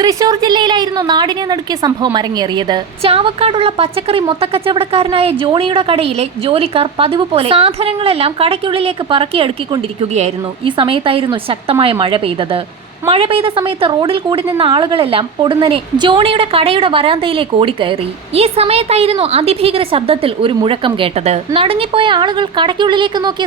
തൃശൂർ ജില്ലയിലായിരുന്നു നാടിനെ നടുക്കിയ സംഭവം അരങ്ങേറിയത്. ചാവക്കാടുള്ള പച്ചക്കറി മൊത്തക്കച്ചവടക്കാരനായ ജോണിയുടെ കടയിലെ ജോലിക്കാർ പതിവ് പോലെ സാധനങ്ങളെല്ലാം കടയ്ക്കുള്ളിലേക്ക് പറക്കി അടുക്കിക്കൊണ്ടിരിക്കുകയായിരുന്നു. ഈ സമയത്തായിരുന്നു ശക്തമായ മഴ പെയ്തത്. മഴ പെയ്ത സമയത്ത് റോഡിൽ കൂടി നിന്ന ആളുകളെല്ലാം പൊടുന്നനെ ജോണിയുടെ കടയുടെ വരാന്തയിലേക്ക് ഓടിക്കയറി. ഈ സമയത്തായിരുന്നു അതിഭീകര ശബ്ദത്തിൽ ഒരു മുഴക്കം കേട്ടത്. നടുങ്ങിപ്പോയ ആളുകൾ കടയ്ക്കുള്ളിലേക്ക് നോക്കിയ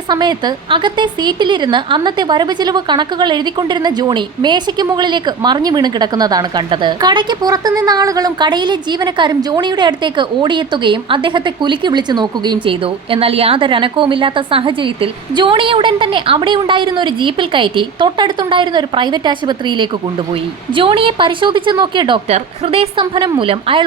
സമയത്ത് അകത്തെ സീറ്റിലിരുന്ന് അന്നത്തെ വരവ് ചെലവ് കണക്കുകൾ എഴുതിക്കൊണ്ടിരുന്ന ജോണി മേശയ്ക്ക് മുകളിലേക്ക് മറിഞ്ഞു വീണ് കിടക്കുന്നതാണ് കണ്ടത്. കടയ്ക്ക് പുറത്തുനിന്ന ആളുകളും കടയിലെ ജീവനക്കാരും ജോണിയുടെ അടുത്തേക്ക് ഓടിയെത്തുകയും അദ്ദേഹത്തെ കുലുക്കി വിളിച്ചു നോക്കുകയും ചെയ്തു. എന്നാൽ യാതൊരു അനക്കവുമില്ലാത്ത സാഹചര്യത്തിൽ ജോണിയെ ഉടൻ തന്നെ അവിടെ ഉണ്ടായിരുന്ന ഒരു ജീപ്പിൽ കയറ്റി തൊട്ടടുത്തുണ്ടായിരുന്ന ഒരു പ്രൈവറ്റ് ആശുപത്രിയിലേക്ക് കൊണ്ടുപോയി. ജോണിയെ പരിശോധിച്ചു നോക്കിയ ഡോക്ടർ ഹൃദയസ്തംഭനം മൂലം അയാൾ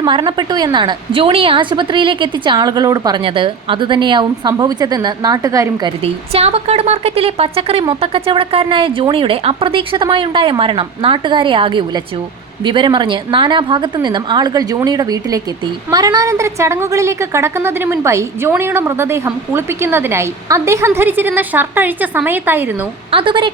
മരണപ്പെട്ടു എന്നാണ് ജോണിയെ ആശുപത്രിയിലേക്ക് എത്തിച്ച ആളുകളോട് പറഞ്ഞത്. അതുതന്നെയാവും സംഭവിച്ചതെന്ന് നാട്ടുകാരും കരുതി. ചാവക്കാട് മാർക്കറ്റിലെ പച്ചക്കറി മൊത്തക്കച്ചവടക്കാരനായ ജോണിയുടെ അപ്രതീക്ഷിതമായുണ്ടായ മരണം നാട്ടുകാരെ ആകെ ഉലച്ചു. വിവരമറിഞ്ഞ് നാനാഭാഗത്തു നിന്നും ആളുകൾ ജോണിയുടെ വീട്ടിലേക്ക് എത്തി. മരണാനന്തര ചടങ്ങുകളിലേക്ക് കടക്കുന്നതിന് മുൻപായി ജോണിയുടെ മൃതദേഹം കുളിപ്പിക്കുന്നതിനായി അദ്ദേഹം ധരിച്ചിരുന്ന ഷർട്ട് അഴിച്ച സമയത്തായിരുന്നു അതുവരെ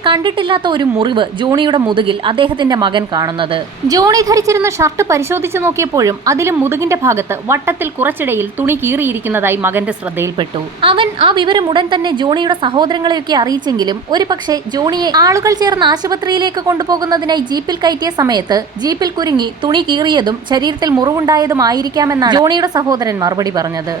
കണ്ടിട്ടില്ലാത്ത ഒരു മുറിവ് ജോണിയുടെ മുതുകിൽ അദ്ദേഹത്തിന്റെ മകൻ കാണുന്നത്. ജോണി ധരിച്ചിരുന്ന ഷർട്ട് പരിശോധിച്ചു നോക്കിയപ്പോഴും അതിലും മുതുകിന്റെ ഭാഗത്ത് വട്ടത്തിൽ കുറച്ചിടയിൽ തുണി കീറിയിരിക്കുന്നതായി മകന്റെ ശ്രദ്ധയിൽപ്പെട്ടു. അവൻ ആ വിവരം ഉടൻ തന്നെ ജോണിയുടെ സഹോദരങ്ങളെയൊക്കെ അറിയിച്ചെങ്കിലും ഒരു പക്ഷേ ജോണിയെ ആളുകൾ ചേർന്ന് ആശുപത്രിയിലേക്ക് കൊണ്ടുപോകുന്നതിനായി ജീപ്പിൽ കയറ്റിയ സമയത്ത് ജീപ്പിൽ കുരുങ്ങി തുണി കീറിയതും ശരീരത്തിൽ മുറിവുണ്ടായതുമായിരിക്കാമെന്നാണ് ജോണിയുടെ സഹോദരൻ മറുപടി പറഞ്ഞത്.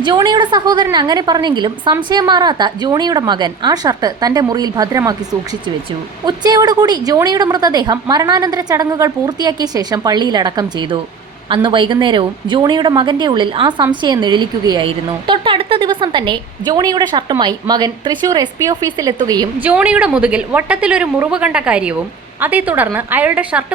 ജോണിയുടെ സഹോദരൻ അങ്ങനെ പറഞ്ഞെങ്കിലും സംശയം മാറാത്ത ജോണിയുടെ മകൻ ആ ഷർട്ട് തന്റെ മുറിയിൽ ഭദ്രമാക്കി സൂക്ഷിച്ചു വെച്ചു. ഉച്ചയോടുകൂടി ജോണിയുടെ മൃതദേഹം മരണാനന്തര ചടങ്ങുകൾ പൂർത്തിയാക്കിയ ശേഷം പള്ളിയിൽ അടക്കം ചെയ്തു. അന്ന് വൈകുന്നേരവും ജോണിയുടെ മകന്റെ ഉള്ളിൽ ആ സംശയം നിഴലിക്കുകയായിരുന്നു. തൊട്ടടുത്ത ദിവസം തന്നെ ജോണിയുടെ ഷർട്ടുമായി മകൻ തൃശൂർ SP ഓഫീസിലെത്തുകയും ജോണിയുടെ മുതുകിൽ വട്ടത്തിലൊരു മുറിവ് കണ്ട കാര്യവും അതേ തുടർന്ന് അയാളുടെ ഷർട്ട്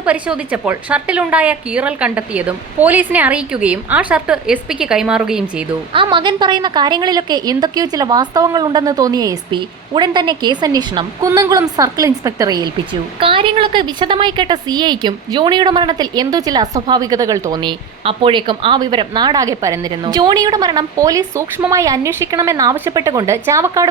പരിശോധിച്ചപ്പോൾ ഷർട്ടിലുണ്ടായ കീറൽ കണ്ടെത്തിയതും പോലീസിനെ അറിയിക്കുകയും ആ ഷർട്ട് SP കൈമാറുകയും ചെയ്തു. ആ മകൻ പറയുന്ന കാര്യങ്ങളിലൊക്കെ എന്തൊക്കെയോ ചില വാസ്തവങ്ങൾ ഉണ്ടെന്ന് തോന്നിയ SP ഉടൻ തന്നെ കേസന്വേഷണം കുന്നംകുളം സർക്കിൾ ഇൻസ്പെക്ടറെ ഏൽപ്പിച്ചു. കാര്യങ്ങളൊക്കെ വിശദമായി കേട്ട CIക്കും ജോണിയുടെ മരണത്തിൽ എന്തോ ചില അസ്വാഭാവികതകൾ തോന്നി. അപ്പോഴേക്കും ആ വിവരം നാടാകെ പരന്നിരുന്നു. ജോണിയുടെ മരണം പോലീസ് സൂക്ഷ്മമായി അന്വേഷിക്കണമെന്നാവശ്യപ്പെട്ടുകൊണ്ട് ചാവക്കാട്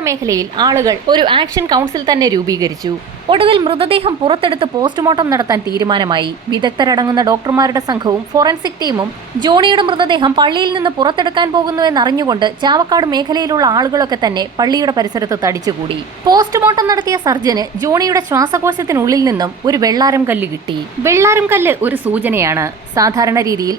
മേഖലയിൽ ആളുകൾ ഒരു ആക്ഷൻ കൗൺസിൽ തന്നെ രൂപീകരിച്ചു. ഒടുവിൽ മൃതദേഹം പുറത്തെടുത്ത് പോസ്റ്റ്മോർട്ടം നടത്താൻ തീരുമാനമായി. വിദഗ്ധരടങ്ങുന്ന ഡോക്ടർമാരുടെ സംഘവും ഫോറൻസിക് ടീമും ജോണിയുടെ മൃതദേഹം പള്ളിയിൽ നിന്ന് പുറത്തെടുക്കാൻ പോകുന്നുവെന്നറിഞ്ഞുകൊണ്ട് ചാവക്കാട് മേഖലയിലുള്ള ആളുകളൊക്കെ തന്നെ പള്ളിയുടെ പരിസരത്ത് തടിച്ചുകൂടി. പോസ്റ്റ്മോർട്ടം നടത്തിയ സർജന് ജോണിയുടെ ശ്വാസകോശത്തിനുള്ളിൽ നിന്നും ഒരു വെള്ളാരം കല്ല് കിട്ടി. വെള്ളാരം കല്ല് ഒരു സൂചനയാണ്. സാധാരണ രീതിയിൽ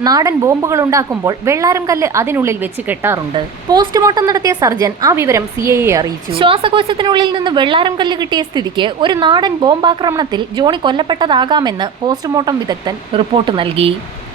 നാടൻ ബോംബുകൾ ഉണ്ടാക്കുമ്പോൾ വെള്ളാരം കല്ല് അതിനുള്ളിൽ വെച്ച് കെട്ടാറുണ്ട്. പോസ്റ്റ്മോർട്ടം നടത്തിയ സർജൻ ആ വിവരം CIയെ അറിയിച്ചു. ശ്വാസകോശത്തിനുള്ളിൽ നിന്ന് വെള്ളാരം കല്ല് കിട്ടിയ സ്ഥിതിക്ക് ഒരു നാടൻ ബോംബാക്രമണത്തിൽ ജോണി കൊല്ലപ്പെട്ടതാകാമെന്ന് പോസ്റ്റ്മോർട്ടം വിദഗ്ധൻ റിപ്പോർട്ട് നൽകി.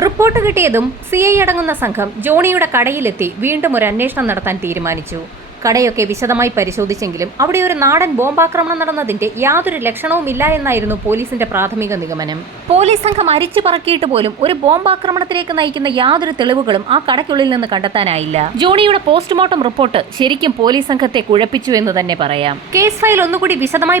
റിപ്പോർട്ട് കിട്ടിയതും CI അടങ്ങുന്ന സംഘം ജോണിയുടെ കടയിലെത്തി വീണ്ടും ഒരു അന്വേഷണം നടത്താൻ തീരുമാനിച്ചു. കടയൊക്കെ വിശദമായി പരിശോധിച്ചെങ്കിലും അവിടെ ഒരു നാടൻ ബോംബാക്രമണം നടന്നതിന്റെ യാതൊരു ലക്ഷണവും ഇല്ല എന്നായിരുന്നു പോലീസിന്റെ പ്രാഥമിക നിഗമനം. പോലീസ് സംഘം അരിച്ചു പറക്കിയിട്ട് പോലും ഒരു ബോംബാക്രമണത്തിലേക്ക് നയിക്കുന്ന യാതൊരു തെളിവുകളും ആ കടയ്ക്കുള്ളിൽ നിന്ന് കണ്ടെത്താനായില്ല. ജോണിയുടെ പോസ്റ്റ്മോർട്ടം റിപ്പോർട്ട് ശരിക്കും പോലീസ് സംഘത്തെ കുഴപ്പിച്ചു എന്ന് തന്നെ പറയാം. കേസ് ഫയൽ ഒന്നുകൂടി വിശദമായി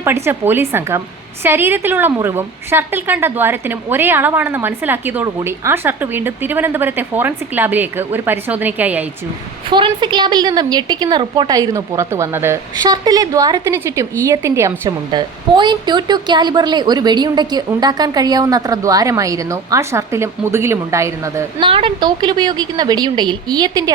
പഠിച്ച പോലീസ് സംഘം ശരീരത്തിലുള്ള മുറിവും ഷർട്ടിൽ കണ്ട ദ്വാരത്തിനും ഒരേ അളവാണെന്ന് മനസ്സിലാക്കിയതോടുകൂടി ആ ഷർട്ട് വീണ്ടും തിരുവനന്തപുരത്തെ ഫോറൻസിക് ലാബിലേക്ക് ഒരു പരിശോധനയ്ക്കായി അയച്ചു. ഫോറൻസിക് ലാബിൽ നിന്നും ഞെട്ടിക്കുന്ന റിപ്പോർട്ടായിരുന്നു പുറത്തു വന്നത്. ഷർട്ടിലെ ദ്വാരത്തിന് ചുറ്റും ഈയത്തിന്റെ അംശമുണ്ട്. .22 കാലിബറിലെ ഒരു വെടിയുണ്ടയ്ക്ക് ഉണ്ടാക്കാൻ കഴിയാവുന്നത്ര ദ്വാരമായിരുന്നു ആ ഷർട്ടിലും മുതുകിലും ഉണ്ടായിരുന്നത്. നാടൻ തോക്കിലുപയോഗിക്കുന്ന വെടിയുണ്ടയിൽ ഈയത്തിന്റെ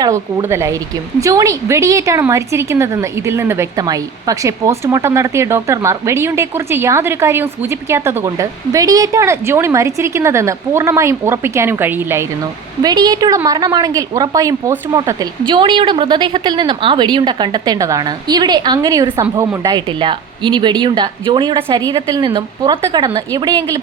അളവ് കൂടുതലായിരിക്കും. ജോണി വെടിയേറ്റാണ് മരിച്ചിരിക്കുന്നതെന്ന് ഇതിൽ നിന്ന് വ്യക്തമായി. പക്ഷേ പോസ്റ്റ്മോർട്ടം നടത്തിയ ഡോക്ടർമാർ വെടിയുണ്ടയെക്കുറിച്ച് യാതൊരു കാര്യവും സൂചിപ്പിക്കാത്തതുകൊണ്ട് വെടിയേറ്റാണ് ജോണി മരിച്ചിരിക്കുന്നതെന്ന് പൂർണ്ണമായും ഉറപ്പിക്കാനും കഴിയില്ലായിരുന്നു. വെടിയേറ്റുള്ള മരണമാണെങ്കിൽ ഉറപ്പായും പോസ്റ്റ്മോർട്ടത്തിൽ ജോണിയുടെ മൃതദേഹത്തിൽ നിന്നും ആ വെടിയുണ്ട കണ്ടെത്തേണ്ടതാണ്. ഇവിടെ അങ്ങനെയൊരു സംഭവം ഉണ്ടായിട്ടില്ല. ഇനി വെടിയുണ്ട ജോണിയുടെ ശരീരത്തിൽ നിന്നും പുറത്തു കടന്ന് എവിടെയെങ്കിലും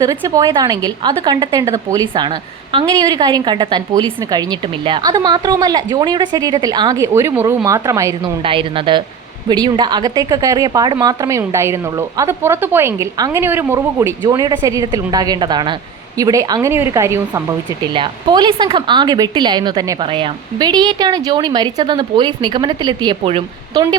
തെറിച്ചു പോയതാണെങ്കിൽ അത് കണ്ടെത്തേണ്ടത് പോലീസാണ്. അങ്ങനെയൊരു കാര്യം കണ്ടെത്താൻ പോലീസിന് കഴിഞ്ഞിട്ടുമില്ല. അത് മാത്രവുമല്ല, ജോണിയുടെ ശരീരത്തിൽ ആകെ ഒരു മുറിവ് മാത്രമായിരുന്നു ഉണ്ടായിരുന്നത്. വെടിയുണ്ട അകത്തേക്ക് കയറിയ പാട് മാത്രമേ ഉണ്ടായിരുന്നുള്ളൂ. അത് പുറത്തു പോയെങ്കിൽ അങ്ങനെ ഒരു മുറിവ് കൂടി ജോണിയുടെ ശരീരത്തിൽ ഉണ്ടാകേണ്ടതാണ്. ഇവിടെ അങ്ങനെയൊരു കാര്യവും സംഭവിച്ചിട്ടില്ല. പോലീസ് സംഘം ആകെ വെട്ടിലായെന്ന് തന്നെ പറയാം. വെടിയേറ്റാണ് ജോണി മരിച്ചതെന്ന് പോലീസ് നിഗമനത്തിലെത്തിയപ്പോഴും തൊണ്ടി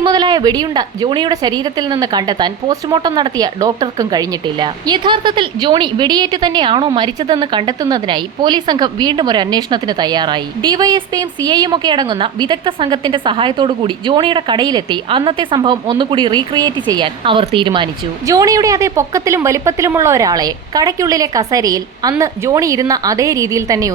മുതലായ വെടിയുണ്ട ജോണിയുടെ ശരീരത്തിൽ നിന്ന് കണ്ടെത്താൻ പോസ്റ്റ്മോർട്ടം നടത്തിയ ഡോക്ടർക്കും കഴിഞ്ഞിട്ടില്ല. യഥാർത്ഥത്തിൽ ജോണി വെടിയേറ്റ് തന്നെയാണോ മരിച്ചതെന്ന് കണ്ടെത്തുന്നതിനായി പോലീസ് സംഘം വീണ്ടും ഒരു അന്വേഷണത്തിന് തയ്യാറായി. ഡിവൈഎസ്പിയും CIയും ഒക്കെ അടങ്ങുന്ന വിദഗ്ധ സംഘത്തിന്റെ സഹായത്തോടുകൂടി ജോണിയുടെ കടയിലെത്തി അന്നത്തെ സംഭവം ഒന്നുകൂടി റീക്രിയേറ്റ് ചെയ്യാൻ അവർ തീരുമാനിച്ചു. ജോണിയുടെ അതേ പൊക്കത്തിലും വലിപ്പത്തിലുമുള്ള ഒരാളെ കടയ്ക്കുള്ളിലെ കസേരയിൽ അന്ന് ജോണി ഇരുന്ന അതേ രീതിയിൽ തന്നെ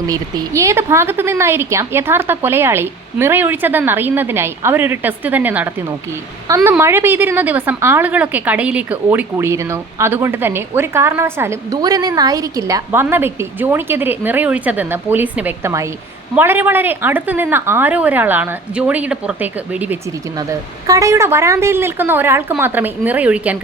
ഒന്നിരുത്തി. ഏത് ഭാഗത്തു നിന്നായിരിക്കാം യഥാർത്ഥ കൊലയാളി നിറയൊഴിച്ചതെന്നറിയുന്നതിനായി അവരൊരു ടെസ്റ്റ് തന്നെ നടത്തി നോക്കി. അന്ന് മഴ പെയ്തിരുന്ന ദിവസം ആളുകളൊക്കെ കടയിലേക്ക് ഓടിക്കൂടിയിരുന്നു. അതുകൊണ്ട് തന്നെ ഒരു കാരണവശാലും ദൂരെ നിന്നായിരിക്കില്ല വന്ന വ്യക്തി ജോണിക്കെതിരെ നിറയൊഴിച്ചതെന്ന് പോലീസിന് വ്യക്തമായി. വളരെ അടുത്തു നിന്ന ആരോ ഒരാളാണ് ജോണിയുടെ പുറത്തേക്ക് വെടിവെച്ചിരിക്കുന്നത്. കടയുടെ വരാന്തയിൽ നിൽക്കുന്ന ഒരാൾക്ക് മാത്രമേ നിറയൊഴിക്കാൻ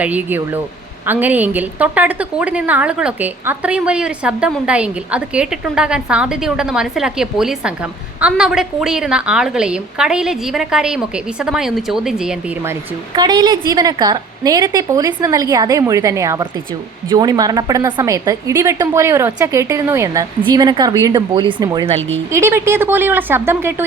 കഴിയുകയുള്ളൂ. അങ്ങനെയെങ്കിൽ തൊട്ടടുത്ത് കൂടി നിന്ന ആളുകളൊക്കെ അത്രയും വലിയൊരു ശബ്ദമുണ്ടായെങ്കിൽ അത് കേട്ടിട്ടുണ്ടാകാൻ സാധ്യതയുണ്ടെന്ന് മനസ്സിലാക്കിയ പോലീസ് സംഘം അന്ന് അവിടെ കൂടിയിരുന്ന ആളുകളെയും കടയിലെ ജീവനക്കാരെയും ഒക്കെ വിശദമായി ഒന്ന് ചോദ്യം ചെയ്യാൻ തീരുമാനിച്ചു. കടയിലെ ജീവനക്കാർ നേരത്തെ പോലീസിന് നൽകിയ അതേ മൊഴി തന്നെ ആവർത്തിച്ചു. ജോണി മരണപ്പെടുന്ന സമയത്ത് ഇടിവെട്ടും പോലെ ഒരു ഒച്ച കേട്ടിരുന്നു എന്ന് ജീവനക്കാർ വീണ്ടും പോലീസിന് മൊഴി നൽകി. ഇടിവെട്ടിയതുപോലെയുള്ള ശബ്ദം കേട്ടു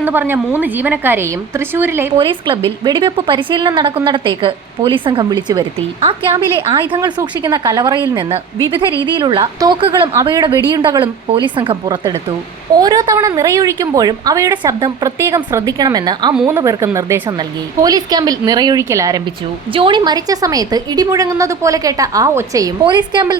എന്ന് പറഞ്ഞ 3 ജീവനക്കാരെയും തൃശൂരിലെ പോലീസ് ക്ലബ്ബിൽ വെടിവെപ്പ് പരിശീലനം നടക്കുന്നിടത്തേക്ക് പോലീസ് സംഘം വിളിച്ചു വരുത്തി. ആ ക്യാമ്പിലെ ആയുധങ്ങൾ സൂക്ഷിക്കുന്ന കലവറയിൽ നിന്ന് വിവിധ രീതിയിലുള്ള തോക്കുകളും അവയുടെ വെടിയുണ്ടകളും പോലീസ് സംഘം പുറത്തെടുത്തു. ഓരോ തവണ നിറയൊഴിക്കുമ്പോഴും അവയുടെ ശബ്ദം പ്രത്യേകം ശ്രദ്ധിക്കണമെന്ന് ആ 3 പേർക്കും നിർദ്ദേശം നൽകി. പോലീസ് ക്യാമ്പിൽ നിറയൊഴിക്കൽ ആരംഭിച്ചു. ജോണി മരിച്ച സമയത്ത് ഇടിമുഴങ്ങുന്നത് പോലെ കേട്ട ആ ഒച്ചയും പോലീസ് ക്യാമ്പിൽ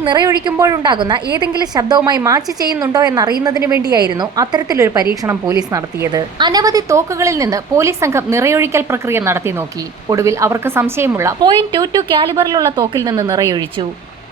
നിറയൊഴിക്കുമ്പോഴുണ്ടാകുന്ന ഏതെങ്കിലും ശബ്ദവുമായി മാച്ച് ചെയ്യുന്നുണ്ടോ എന്നറിയുന്നതിന് വേണ്ടിയായിരുന്നു അത്തരത്തിലൊരു പരീക്ഷണം പോലീസ് നടത്തിയത്. അനവധി തോക്കുകളിൽ നിന്ന് പോലീസ് സംഘം നിറയൊഴിക്കൽ പ്രക്രിയ നടത്തി നോക്കി. ഒടുവിൽ അവർക്ക് സംശയമുള്ള .22 കാലിബറിലുള്ള തോക്കിൽ നിന്ന് നിറയൊഴിച്ചു.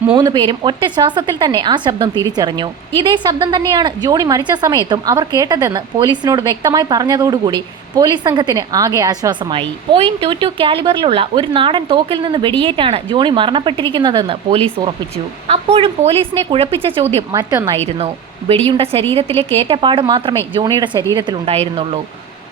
3 പേരും ഒറ്റ ശ്വാസത്തിൽ തന്നെ ആ ശബ്ദം തിരിച്ചറിഞ്ഞു. ഇതേ ശബ്ദം തന്നെയാണ് ജോണി മരിച്ച സമയത്തും അവർ കേട്ടതെന്ന് പോലീസിനോട് വ്യക്തമായി പറഞ്ഞതോടുകൂടി പോലീസ് സംഘത്തിന് ആകെ ആശ്വാസമായി. .22 കാലിബറിലുള്ള ഒരു നാടൻ തോക്കിൽ നിന്ന് വെടിയേറ്റാണ് ജോണി മരണപ്പെട്ടിരിക്കുന്നതെന്ന് പോലീസ് ഉറപ്പിച്ചു. അപ്പോഴും പോലീസിനെ കുഴപ്പിച്ച ചോദ്യം മറ്റൊന്നായിരുന്നു. വെടിയുണ്ട ശരീരത്തിലേക്ക് ഏറ്റപാട് മാത്രമേ ജോണിയുടെ ശരീരത്തിലുണ്ടായിരുന്നുള്ളൂ.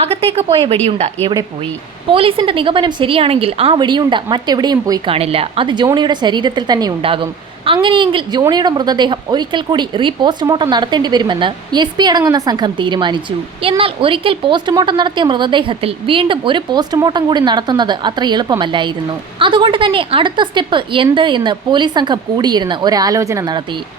അകത്തേക്ക് പോയ വെടിയുണ്ട എവിടെ പോയി? പോലീസിന്റെ നിഗമനം ശരിയാണെങ്കിൽ ആ വെടിയുണ്ട മറ്റെവിടെയും പോയി കാണില്ല. അത് ജോണിയുടെ ശരീരത്തിൽ തന്നെ ഉണ്ടാകും. അങ്ങനെയെങ്കിൽ ജോണിയുടെ മൃതദേഹം ഒരിക്കൽ കൂടി റീപോസ്റ്റ്മോർട്ടം നടത്തേണ്ടി വരുമെന്ന് SP അടങ്ങുന്ന സംഘം തീരുമാനിച്ചു. എന്നാൽ ഒരിക്കൽ പോസ്റ്റ്മോർട്ടം നടത്തിയ മൃതദേഹത്തിൽ വീണ്ടും ഒരു പോസ്റ്റ്മോർട്ടം കൂടി നടത്തുന്നത് അത്ര എളുപ്പമല്ലായിരുന്നു. അതുകൊണ്ട് തന്നെ അടുത്ത സ്റ്റെപ്പ് എന്ത് എന്ന് പോലീസ് സംഘം കൂടിയിരുന്ന് ഒരാലോചന നടത്തി.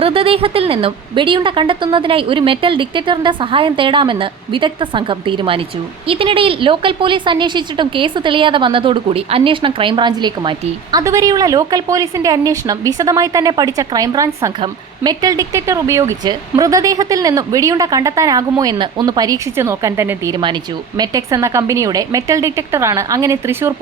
മൃതദേഹത്തിൽ നിന്നും വെടിയുണ്ട കണ്ടെത്തുന്നതിനായി ഒരു മെറ്റൽ ഡിറ്റക്ടറിന്റെ സഹായം തേടാമെന്ന് വിദഗ്ധ സംഘം തീരുമാനിച്ചു. ഇതിനിടയിൽ ലോക്കൽ പോലീസ് അന്വേഷിച്ചിട്ടും കേസ് തെളിയാതെ വന്നതോടുകൂടി അന്വേഷണം ക്രൈംബ്രാഞ്ചിലേക്ക് മാറ്റി. അതുവരെയുള്ള ലോക്കൽ പോലീസിന്റെ അന്വേഷണം വിശദമായി തന്നെ പഠിച്ച ക്രൈംബ്രാഞ്ച് സംഘം മെറ്റൽ ഡിറ്റക്ടർ ഉപയോഗിച്ച് മൃതദേഹത്തിൽ നിന്നും വെടിയുണ്ട കണ്ടെത്താനാകുമോ എന്ന് ഒന്ന് പരീക്ഷിച്ചു നോക്കാൻ തന്നെ തീരുമാനിച്ചു. മെറ്റെക്സ് എന്ന കമ്പനിയുടെ മെറ്റൽ ഡിറ്റക്ടറാണ് അങ്ങനെ തൃശൂർ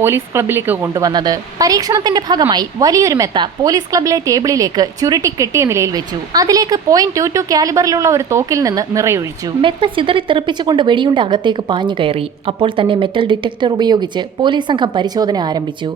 പോലീസ് ക്ലബ്ബിലേക്ക് കൊണ്ടുവന്നത്. പരീക്ഷണത്തിന്റെ ഭാഗമായി വലിയൊരു മെത്ത പോലീസ് ക്ലബ്ബിലെ ടേബിളിലേക്ക് ചുരുട്ടി കെട്ടിയ നിലയിൽ വെച്ചു. അതിലേക്ക് .22 കാലിബറിലുള്ള ഒരു തോക്കിൽ നിന്ന് നിറയൊഴിച്ചു. മെത്ത ചിതറി തെറിപ്പിച്ചുകൊണ്ട് വെടിയുണ്ട അകത്തേക്ക് പാഞ്ഞു കയറി. അപ്പോൾ തന്നെ മെറ്റൽ ഡിറ്റക്ടർ ഉപയോഗിച്ച് പോലീസ് സംഘം പരിശോധന ആരംഭിച്ചു.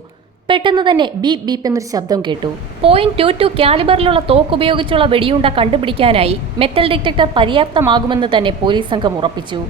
പെട്ടെന്ന് തന്നെ ബീപ് ബീപ്പ് എന്നൊരു ശബ്ദം കേട്ടു. .22 കാലിബറിലുള്ള തോക്ക് ഉപയോഗിച്ചുള്ള വെടിയുണ്ട കണ്ടുപിടിക്കാനായി മെറ്റൽ ഡിറ്റക്ടർ പര്യാപ്തമാകുമെന്ന് തന്നെ പോലീസ് സംഘം ഉറപ്പിച്ചു.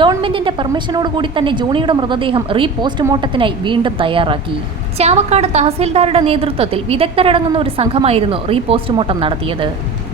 ഗവൺമെന്റിന്റെ പെർമിഷനോടുകൂടി തന്നെ ജോണിയുടെ മൃതദേഹം റീപോസ്റ്റ്മോർട്ടത്തിനായി വീണ്ടും തയ്യാറാക്കി. ചാവക്കാട് തഹസീൽദാരുടെ നേതൃത്വത്തിൽ വിദഗ്ധരടങ്ങുന്ന ഒരു സംഘമായിരുന്നു റീപോസ്റ്റ്മോർട്ടം നടത്തിയത്.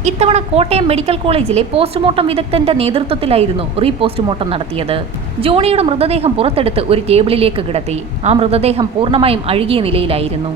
ഇത്തവണ കോട്ടയം മെഡിക്കൽ കോളേജിലെ പോസ്റ്റ്മോർട്ടം വിദഗ്ധന്റെ നേതൃത്വത്തിലായിരുന്നു റീപോസ്റ്റ്മോർട്ടം നടത്തിയത്. ജോണിയുടെ മൃതദേഹം പുറത്തെടുത്ത് ഒരു ടേബിളിലേക്ക് കിടത്തി. ആ മൃതദേഹം പൂർണ്ണമായും അഴുകിയ നിലയിലായിരുന്നു.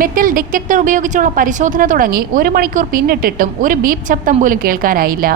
മെറ്റൽ ഡിറ്റക്ടർ ഉപയോഗിച്ചുള്ള പരിശോധന തുടങ്ങി 1 മണിക്കൂർ പിന്നിട്ടിട്ടും ഒരു ബീപ്പ് ശബ്ദം പോലും കേൾക്കാനായില്ല.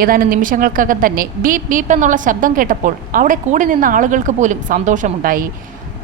ഏതാനും നിമിഷങ്ങൾക്കകം തന്നെ ബീപ്പ് ബീപ്പ് എന്നുള്ള ശബ്ദം കേട്ടപ്പോൾ അവിടെ കൂടി നിന്ന ആളുകൾക്ക് പോലും സന്തോഷമുണ്ടായി.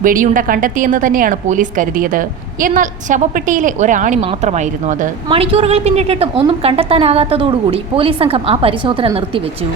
വെടിയുണ്ട കണ്ടെത്തിയെന്ന് തന്നെയാണ് പോലീസ് കരുതിയത്. എന്നാൽ ശവപ്പെട്ടിയിലെ ഒരാണി മാത്രമായിരുന്നു അത്. മണിക്കൂറുകൾ പിന്നിട്ടിട്ടും ഒന്നും കണ്ടെത്താനാകാത്തതോടുകൂടി പോലീസ് സംഘം ആ പരിശോധന നിർത്തിവെച്ചു.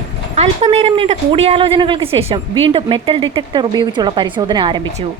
അല്പനേരം നീണ്ട കൂടിയാലോചനകൾക്ക് ശേഷം വീണ്ടും മെറ്റൽ ഡിറ്റക്ടർ ഉപയോഗിച്ചുള്ള പരിശോധന ആരംഭിച്ചു.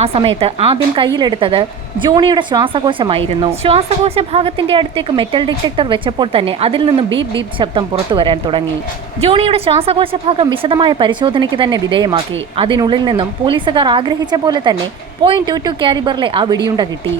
ആ സമയത്ത് ആദ്യം കയ്യിലെടുത്തത് ജോണിയുടെ ശ്വാസകോശമായിരുന്നു. ശ്വാസകോശ ഭാഗത്തിന്റെ അടുത്തേക്ക് മെറ്റൽ ഡിറ്റക്ടർ വെച്ചപ്പോൾ തന്നെ അതിൽ നിന്ന് ബീപ് ബീപ് ശബ്ദം പുറത്തു വരാൻ തുടങ്ങി. ജോണിയുടെ ശ്വാസകോശ ഭാഗം വിശദമായ പരിശോധനയ്ക്ക് തന്നെ വിധേയമാക്കി. അതിനുള്ളിൽ നിന്നും പോലീസുകാർ ആഗ്രഹിച്ച പോലെ തന്നെ .22 കാലിബറിലെ ആ വെടിയുണ്ട കിട്ടി.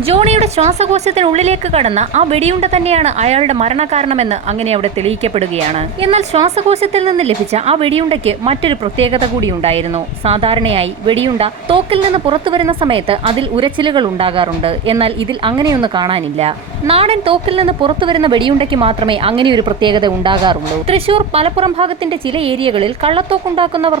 ജോണിയുടെ ശ്വാസകോശത്തിനുള്ളിലേക്ക് കടന്ന ആ വെടിയുണ്ട തന്നെയാണ് അയാളുടെ മരണകാരണമെന്ന് അങ്ങനെ അവിടെ തെളിയിക്കപ്പെടുകയാണ്. എന്നാൽ ശ്വാസകോശത്തിൽ നിന്ന് ലഭിച്ച ആ വെടിയുണ്ടയ്ക്ക് മറ്റൊരു പ്രത്യേകത കൂടി ഉണ്ടായിരുന്നു. സാധാരണയായി വെടിയുണ്ട തോക്കിൽ നിന്ന് പുറത്തു വരുന്ന സമയത്ത് അതിൽ ഉരച്ചിലുകൾ ഉണ്ടാകാറുണ്ട്. എന്നാൽ ഇതിൽ അങ്ങനെയൊന്നും കാണാനില്ല. നാടൻ തോക്കിൽ നിന്ന് പുറത്തു വരുന്ന വെടിയുണ്ടയ്ക്ക് മാത്രമേ അങ്ങനെയൊരു പ്രത്യേകത ഉണ്ടാകാറുള്ളൂ. തൃശൂർ മലപ്പുറം ഭാഗത്തിന്റെ ചില ഏരിയകളിൽ കള്ളത്തോക്കുണ്ടാക്കുന്നവർ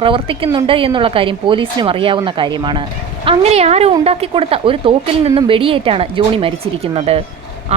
പ്രവർത്തിക്കുന്നുണ്ട് എന്നുള്ള കാര്യം പോലീസിനും അറിയാവുന്ന കാര്യമാണ്. അങ്ങനെ ആരോ ഉണ്ടാക്കിക്കൊടുത്ത ഒരു തോക്കിൽ നിന്നും വെടിയേറ്റാണ് ജോണി മരിച്ചിരിക്കുന്നത്.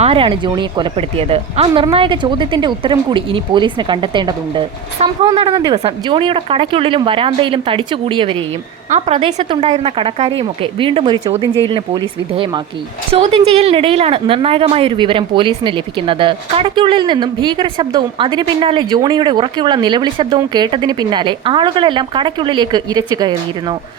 ആരാണ് ജോണിയെ കൊലപ്പെടുത്തിയത്? ആ നിർണായക ചോദ്യത്തിന്റെ ഉത്തരം കൂടി ഇനി പോലീസിന് കണ്ടെത്തേണ്ടതുണ്ട്. സംഭവം നടന്ന ദിവസം ജോണിയുടെ കടയ്ക്കുള്ളിലും വരാന്തയിലും തടിച്ചുകൂടിയവരെയും ആ പ്രദേശത്തുണ്ടായിരുന്ന കടക്കാരെയുമൊക്കെ വീണ്ടും ഒരു ചോദ്യം ചെയ്യലിന് പോലീസ് വിധേയമാക്കി. ചോദ്യം ചെയ്യലിനിടയിലാണ് നിർണായകമായ ഒരു വിവരം പോലീസിന് ലഭിക്കുന്നത്. കടയ്ക്കുള്ളിൽ നിന്നും ഭീകര ശബ്ദവും അതിന് പിന്നാലെ ജോണിയുടെ ഉറക്കെയുള്ള നിലവിളി ശബ്ദവും കേട്ടതിന് പിന്നാലെ ആളുകളെല്ലാം കടയ്ക്കുള്ളിലേക്ക് ഇരച്ചു കയറിയിരുന്നു.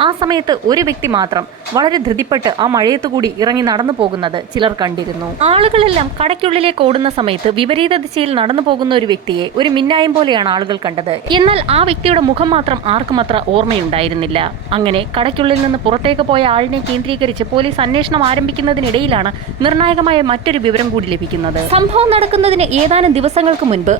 ആ സമയത്ത് ഒരു വ്യക്തി മാത്രം വളരെ ധൃതിപ്പെട്ട് ആ മഴയത്തുകൂടി ഇറങ്ങി നടന്നു പോകുന്നത് ചിലർ കണ്ടിരുന്നു. ആളുകളെല്ലാം കടയ്ക്കുള്ളിലേക്ക് ഓടുന്ന സമയത്ത് വിപരീത ദിശയിൽ നടന്നു പോകുന്ന ഒരു വ്യക്തിയെ ഒരു മിന്നായം പോലെയാണ് ആളുകൾ കണ്ടത്. എന്നാൽ ആ വ്യക്തിയുടെ മുഖം മാത്രം ആർക്കും അത്ര ഓർമ്മയുണ്ടായിരുന്നില്ല. അങ്ങനെ കടയ്ക്കുള്ളിൽ നിന്ന് പുറത്തേക്ക് പോയ ആളിനെ കേന്ദ്രീകരിച്ച് പോലീസ് അന്വേഷണം ആരംഭിക്കുന്നതിനിടയിലാണ് നിർണായകമായ മറ്റൊരു വിവരം കൂടി ലഭിക്കുന്നത്. സംഭവം നടക്കുന്നതിന് ഏതാനും ദിവസങ്ങൾക്ക് മുൻപ്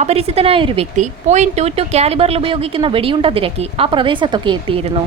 അപരിചിതനായ ഒരു വ്യക്തി .22 കാലിബറിൽ ഉപയോഗിക്കുന്ന വെടിയുണ്ട തിരക്കി ആ പ്രദേശത്തൊക്കെ എത്തിയിരുന്നു.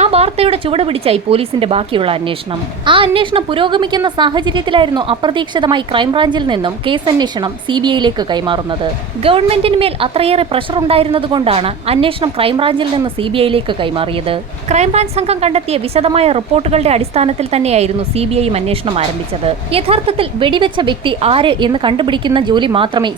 ആ വാർത്തയുടെ ചുവട് പിടിച്ചായി പോലീസിന്റെ ബാക്കിയുള്ള അന്വേഷണം. ആ അന്വേഷണം പുരോഗമിക്കുന്ന സാഹചര്യത്തിലായിരുന്നു അപ്രതീക്ഷിതമായി ക്രൈംബ്രാഞ്ചിൽ നിന്നും കേസ് അന്വേഷണം CBIയിലേക്ക് കൈമാറുന്നത്. ഗവൺമെന്റിന് മേൽ അത്രയേറെ പ്രഷർ ഉണ്ടായിരുന്നതുകൊണ്ടാണ് അന്വേഷണം ക്രൈംബ്രാഞ്ചിൽ നിന്ന് CBIയിലേക്ക് കൈമാറിയത്. ക്രൈംബ്രാഞ്ച് സംഘം കണ്ടെത്തിയ വിശദമായ റിപ്പോർട്ടുകളുടെ അടിസ്ഥാനത്തിൽ തന്നെയായിരുന്നു CBIയും അന്വേഷണം ആരംഭിച്ചത്. യഥാർത്ഥത്തിൽ വെടിവെച്ച വ്യക്തി ആര് എന്ന് കണ്ടുപിടിക്കുന്ന ജോലി മാത്രമേ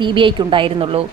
CBIക്കുണ്ടായിരുന്നുള്ളൂ.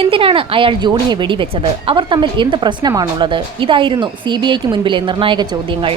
എന്തിനാണ് അയാൾ ജോണിയെ വെടിവെച്ചത്? അവർ തമ്മിൽ എന്ത് പ്രശ്നമാണുള്ളത്? ഇതായിരുന്നു CBIക്ക് മുൻപിലെ നിർണായക ചോദ്യങ്ങൾ.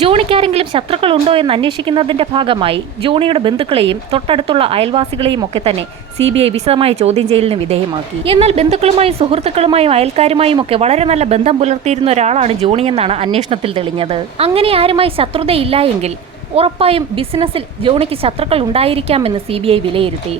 ജോണിക്കാരെങ്കിലും ശത്രുക്കളുണ്ടോ എന്ന് അന്വേഷിക്കുന്നതിന്റെ ഭാഗമായി ജോണിയുടെ ബന്ധുക്കളെയും തൊട്ടടുത്തുള്ള അയൽവാസികളെയും ഒക്കെ തന്നെ CBI വിശദമായ ചോദ്യം ചെയ്യലിന് വിധേയമാക്കി. എന്നാൽ ബന്ധുക്കളുമായും സുഹൃത്തുക്കളുമായും അയൽക്കാരുമായും ഒക്കെ വളരെ നല്ല ബന്ധം പുലർത്തിയിരുന്ന ഒരാളാണ് ജോണിയെന്നാണ് അന്വേഷണത്തിൽ തെളിഞ്ഞത്. അങ്ങനെ ആരുമായി ശത്രുതയില്ല എങ്കിൽ ഉറപ്പായും ബിസിനസ്സിൽ ജോണിക്ക് ശത്രുക്കൾ ഉണ്ടായിരിക്കാമെന്ന് CBI വിലയിരുത്തി.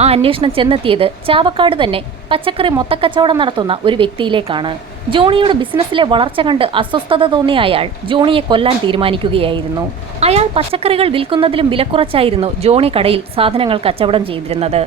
ആ അന്വേഷണം ചെന്നെത്തിയത് ചാവക്കാട് തന്നെ പച്ചക്കറി മൊത്തക്കച്ചവടം നടത്തുന്ന ഒരു വ്യക്തിയിലേക്കാണ്. ജോണിയുടെ ബിസിനസ്സിലെ വളർച്ച കണ്ട് അസ്വസ്ഥത തോന്നിയ അയാൾ ജോണിയെ കൊല്ലാൻ തീരുമാനിക്കുകയായിരുന്നു. അയാൾ പച്ചക്കറികൾ വിൽക്കുന്നതിലും വിലക്കുറച്ചായിരുന്നു ജോണി കടയിൽ സാധനങ്ങൾ കച്ചവടം ചെയ്തിരുന്നത്.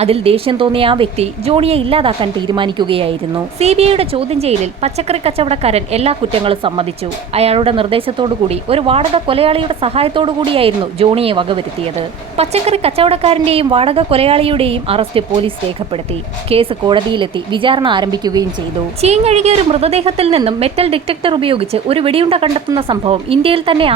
അതിൽ ദേഷ്യം തോന്നിയ ആ വ്യക്തി ജോണിയെ ഇല്ലാതാക്കാൻ തീരുമാനിക്കുകയായിരുന്നു. CBIയുടെ ചോദ്യം ചെയ്യലിൽ പച്ചക്കറി കച്ചവടക്കാരൻ എല്ലാ കുറ്റങ്ങളും സമ്മതിച്ചു. അയാളുടെ നിർദ്ദേശത്തോടുകൂടി ഒരു വാടക കൊലയാളിയുടെ സഹായത്തോടുകൂടിയായിരുന്നു ജോണിയെ വകവരുത്തിയത്. പച്ചക്കറി കച്ചവടക്കാരന്റെയും വാടക കൊലയാളിയുടെയും അറസ്റ്റ് പോലീസ് രേഖപ്പെടുത്തി. കേസ് കോടതിയിലെത്തി വിചാരണ ആരംഭിക്കുകയും ചെയ്തു. ചീഞ്ഞഴുകിയ ഒരു മൃതദേഹത്തിൽ നിന്നും മെറ്റൽ ഡിറ്റക്ടർ ഉപയോഗിച്ച് ഒരു വെടിയുണ്ട കണ്ടെത്തുന്ന സംഭവം ഇന്ത്യയിൽ തന്നെ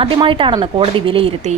ആദ്യമായിട്ടാണെന്ന് കോടതി വിലയിരുത്തി.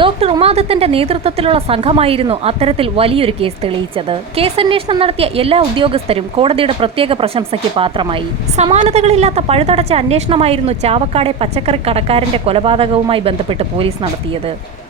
ഡോക്ടർ ഉമാദത്തിന്റെ നേതൃത്വത്തിലുള്ള സംഘമായിരുന്നു അത്തരത്തിൽ വലിയൊരു കേസ് തെളിയിച്ചത്. കേസന്വേഷണം നടത്തിയ എല്ലാ ഉദ്യോഗസ്ഥരും കോടതിയുടെ പ്രത്യേക പ്രശംസയ്ക്ക് പാത്രമായി. സമാനതകളില്ലാത്ത പഴുതടച്ച അന്വേഷണമായിരുന്നു ചാവക്കാടെ പച്ചക്കറി കടക്കാരന്റെ കൊലപാതകവുമായി ബന്ധപ്പെട്ട് പോലീസ് നടത്തിയത്.